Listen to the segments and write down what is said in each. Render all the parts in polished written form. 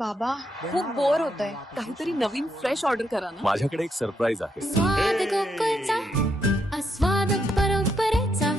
बाबा खूप बोर होतंय, काहीतरी नवीन फ्रेश ऑर्डर करा ना. माझ्याकडे एक सरप्राईज आहे. स्वाद गोकुळचा आस्वाद परंपरेचा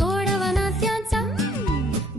गोडवा नात्याचा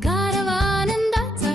गारवा आनंदाचा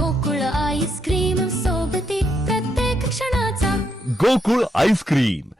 गोकुळ आईस्क्रीम सोबती प्रत्येक क्षणाचा गोकुळ आईस्क्रीम.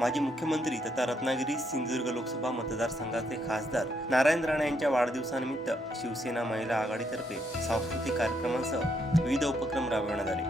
माजी मुख्यमंत्री तथा रत्नागिरी सिंधुदुर्ग लोकसभा मतदारसंघाचे खासदार नारायण राणे यांच्या वाढदिवसानिमित्त शिवसेना महिला आघाडीतर्फे सांस्कृतिक कार्यक्रमांसह विविध उपक्रम राबवण्यात आले.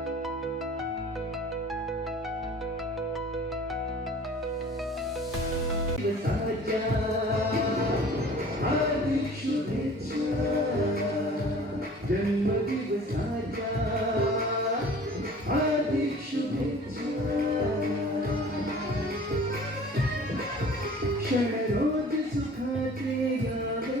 रोज सुखाचे गावे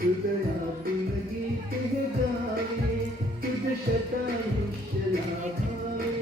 हृदयातून गीत हे गावे तुझ शतायुष्य लाभावे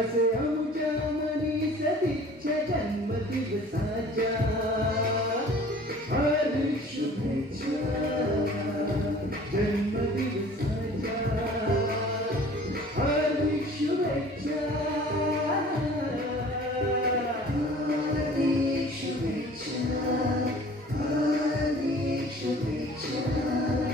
असे आमच्या मनी सदिच्छा जन्मदिवसाच्या हार्दिक शुभेच्छा जन्मदिवसाच्या हार्दिक शुभेच्छा.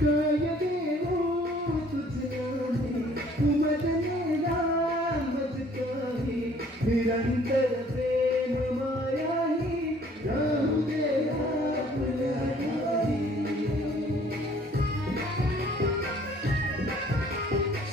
काय देवो तुझे उमटणे रामच काही निरंतर प्रेम मायाही राहू दे आपल्या ठाई.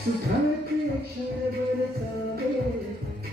सुखाचे क्षण बरसावे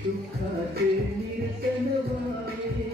दुःखाचे निरसन व्हावे.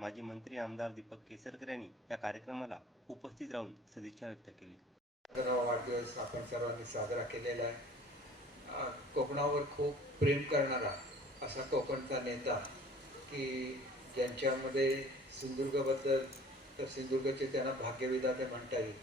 माजी मंत्री आमदार दीपक केसरकर यांनी या कार्यक्रमाला उपस्थित राहून सदिच्छा व्यक्त केली. वाढदिवस आपण सर्वांनी साजरा केलेला आहे. कोकणावर खूप प्रेम करणारा असा कोकणचा नेता की ज्यांच्यामध्ये सिंधुदुर्गाबद्दल तर सिंधुदुर्गचे त्यांना भाग्यविधाते म्हणता येईल.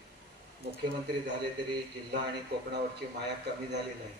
मुख्यमंत्री झाले तरी जिल्हा आणि कोकणावरची माया कमी झाली नाही.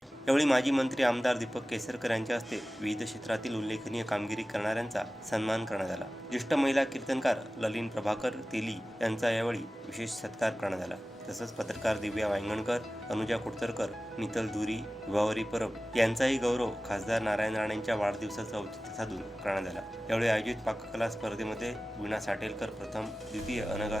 यावेळी माजी मंत्री आमदार दीपक केसरकर यांच्या हस्ते विविध क्षेत्रातील उल्लेखनीय कामगिरी करणाऱ्यांचा सन्मान करण्यात आला. ज्येष्ठ महिला कीर्तनकार ललिन प्रभाकर तेली यांचा यावेळी विशेष सत्कार करण्यात आला. तसंच पत्रकार दिव्या वांगणकर, अनुजा कुडतरकर, नितल दुरी, विभावरी परब यांचाही गौरव खासदार नारायण राणेंच्या वाढदिवसाचं औचित्य साधून करण्यात आला. यावेळी आयोजित पाककला स्पर्धेमध्ये वीणा साटेलकर प्रथम, द्वितीय अनघा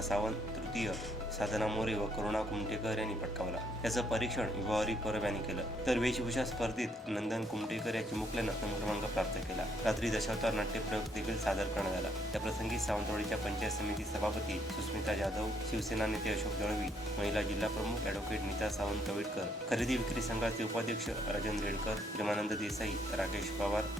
सावंत, तृतीय साधना मोरे व करुणा कुमटेकर यांनी पटकावला. याचं परीक्षण विभावरी परब यांनी केलं. तर वेशभूषा स्पर्धेत नंदन कुमटेकर या चिमुकल्यानं प्रथम क्रमांक प्राप्त केला. रात्री दशावतार नाट्यप्रयोग देखील सादर करण्यात आला. त्याप्रसंगी सावंतवाडीच्या पंचायत समिती सभापती सुस्मिता जाधव, शिवसेना नेते अशोक दळवी, महिला जिल्हा प्रमुख ॲडव्होकेट नीता सावंत कवेटकर, खरेदी विक्री संघाचे उपाध्यक्ष राजन रेडकर, प्रेमानंद देसाई, राकेश पवार,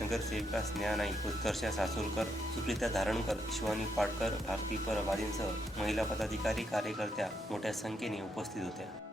नगरसेविका स्नेहा नाईक, उत्कर्षा सासोलकर, सुप्रिता धारणकर, शिवानी पाटकर, भारती परब आदींसह महिला पदाधिकारी कार्यकर्त्या मोठ्या संख्येने उपस्थित होत्या.